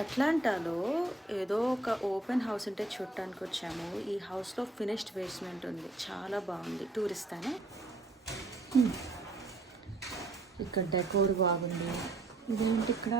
అట్లాంటాలో ఏదో ఒక ఓపెన్ హౌస్ ఉంటే చూడటానికి వచ్చాము. ఈ హౌస్లో ఫినిష్డ్ బేస్మెంట్ ఉంది, చాలా బాగుంది. టూరిస్ట్ అని ఇక్కడ డెకోర్ బాగుంది. ఇదేంటి ఇక్కడ?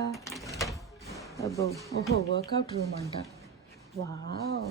అబ్బో, ఓహో, వర్కౌట్ రూమ్ అంట. వావ్,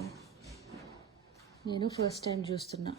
నేను ఫస్ట్ టైం చూస్తున్నా.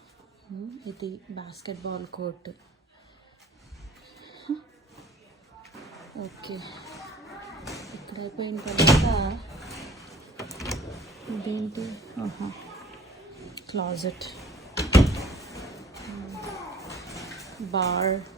ఇది బాస్కెట్బాల్ కోర్ట్. ఓకే, ఇక్కడ అయిపోయిన తర్వాత ఇదేంటి? Closet,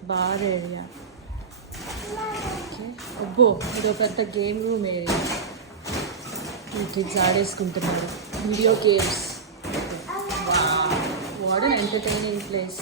bar area. ఓకే, అబ్బో, ఇది పెద్ద గేమ్ రూమ్ ఏరియా. ఈ కిడ్స్ ఆడేసుకుంటున్నారు video games. What an entertaining place.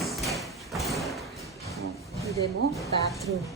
ఇదేమో బాత్రూమ్.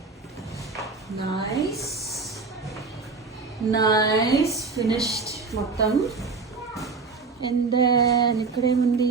నైస్ ఫినిష్డ్ మొత్తం. అండ్ దెన్ ఇక్కడేముంది?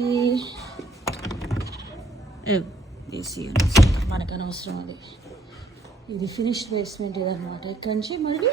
ఏసీ మనకు అనవసరం అది. ఇది ఫినిష్డ్ బేస్మెంట్ ఇదన్నమాట. ఇక్కడి నుంచి మళ్ళీ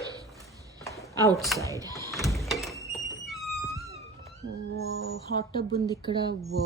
అవుట్ సైడ్ హాట్ టబ్ ఉంది ఇక్కడ. ఓ,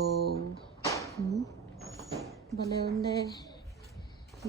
భలే ఉందే.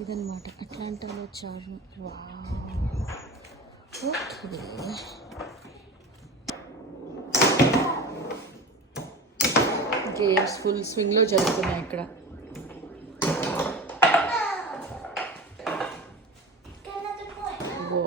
ఇదన్నమాట అట్లాంటాలో charm. Wow, okay. Games full స్వింగ్లో జరుగుతున్నాయి ఇక్కడ. ఓ,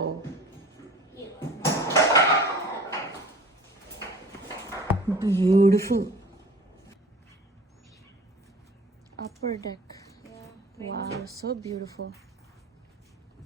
beautiful. upper deck. Wow, so beautiful.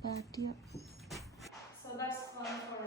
Patio. So that's fun for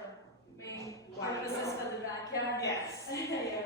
main purposes for the backyard. Yes.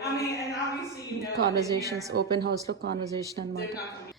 I mean, and obviously you know. Conversations, open house లో conversation They're అన్నమాట. not gonna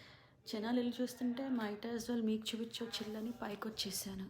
జనాలు ఇల్లు చూస్తుంటే might as well మీకు చూపించొచ్చిల్లని పైకి వచ్చేసాను.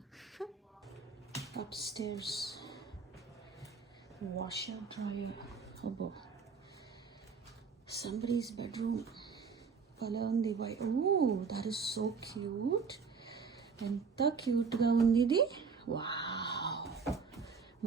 Upstairs washer dryer. అబ్బో, సంబడీస్ బెడ్రూమ్. భలే ఉంది. వై, ఓ, దట్ ఈస్ సో క్యూట్. ఎంత క్యూట్గా ఉంది ఇది. వావ్,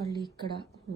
మళ్ళీ ఇక్కడ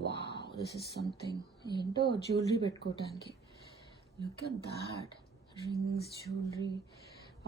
వావ్, దిస్ ఇస్ సంథింగ్. ఏంటో జ్యువెలరీ పెట్టుకోవటానికి. Look at that, rings, jewellery.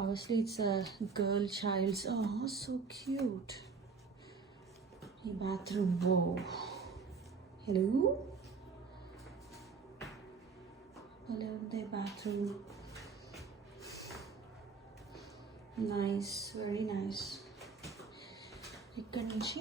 Obviously it's a girl child's. Oh, so cute. The bathroom. Whoa, hello. Hello, the bathroom. Nice, very nice. ఇక్కడ నుంచి,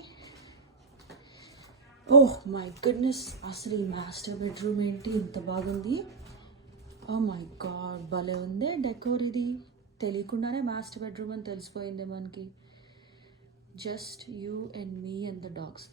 ఓహ్ మై గుడ్నెస్, అసలు ఈ master bedroom ఏంటి ఇంత బాగుంది. Oh my God, భలే ఉంది డెకోర్. ఇది తెలియకుండానే మాస్టర్ బెడ్రూమ్ అని తెలిసిపోయింది మనకి. Just you and me and the dogs.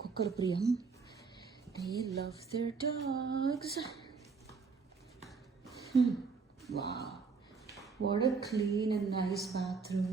కుక్కర్ ప్రియం, they love their dogs. Wow, what a clean and nice bathroom.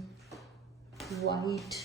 White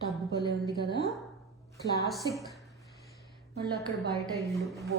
tub భలే ఉంది కదా, క్లాసిక్. మళ్ళీ అక్కడ బయట ఇల్లు. ఓ,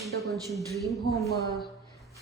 ఏంటో కొంచెం డ్రీమ్ హోమ్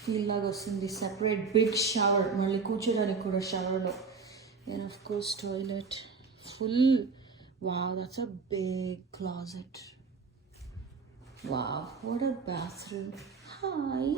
ఫీల్ లాగా వస్తుంది. సెపరేట్ బిగ్ షవర్, మళ్ళీ కూర్చోడానికి కూడా షవర్లో. And of course toilet full. Wow, that's a big closet. Wow, what a bathroom. Hi.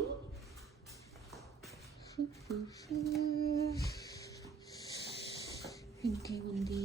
ఇంకేముంది?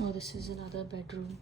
ఓ, this is another bedroom.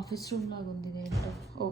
Office room లాగా ఉంది ఏంటో. ఓ,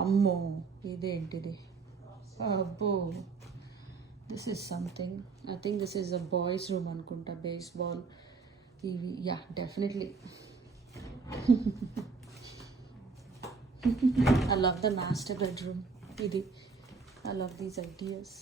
అమ్మో, ఇదేంటిది? అబ్బో, this is something. I think this is a boys room అనుకుంటా. బేస్బాల్ ఇవి. Yeah, definitely. I love the master bedroom. ఇది, I love these ideas.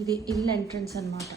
ఇది ఇల్ ఎంట్రన్స్ అన్నమాట.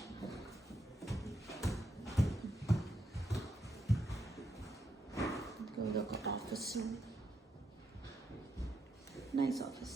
ఇది ఒక office room. Nice office.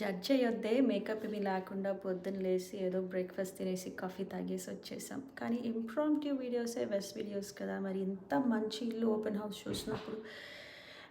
Judge అయ్యొద్దే, మేకప్ ఇవి లేకుండా పొద్దున్న లేసి ఏదో బ్రేక్ఫాస్ట్ తినేసి కాఫీ తాగేసి వచ్చేసాం. కానీ ఇంప్రాంప్టివ్ వీడియోసే బెస్ట్ వీడియోస్ కదా. మరి ఇంత మంచి ఇల్లు ఓపెన్ హౌస్ చూసినప్పుడు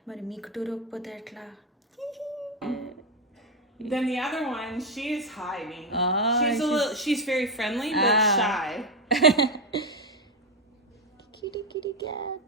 మరి మీకు టూర్ ఒకపోతే ఎట్లా? Then the other one, she is hiding. She's very friendly but shy. kitty cat.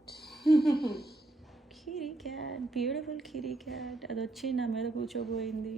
Kitty cat, beautiful kitty cat. అది వచ్చి నా మీద కూర్చోబోయింది.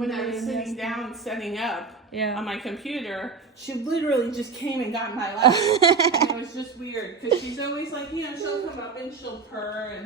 When I was sitting down setting up Yeah. on my computer, she literally just came and got in my lap. And it was just weird because she's always like, you know, she'll come up and she'll purr, and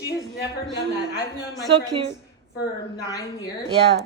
she has never done that. I've known my So friends cute. for 9 years. Yeah.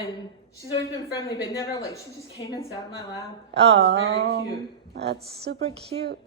And she's always been friendly, but never like she just came and sat in my lap. Oh, It was very cute. That's super cute.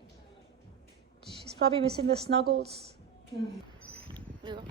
She's probably missing the snuggles.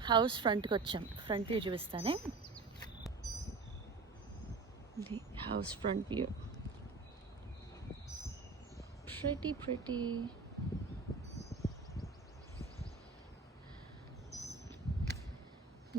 House ఫ్రంట్కి వచ్చాం. Front view చూపిస్తానే. ఇది house front view. Pretty.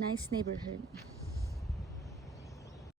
Nice neighborhood.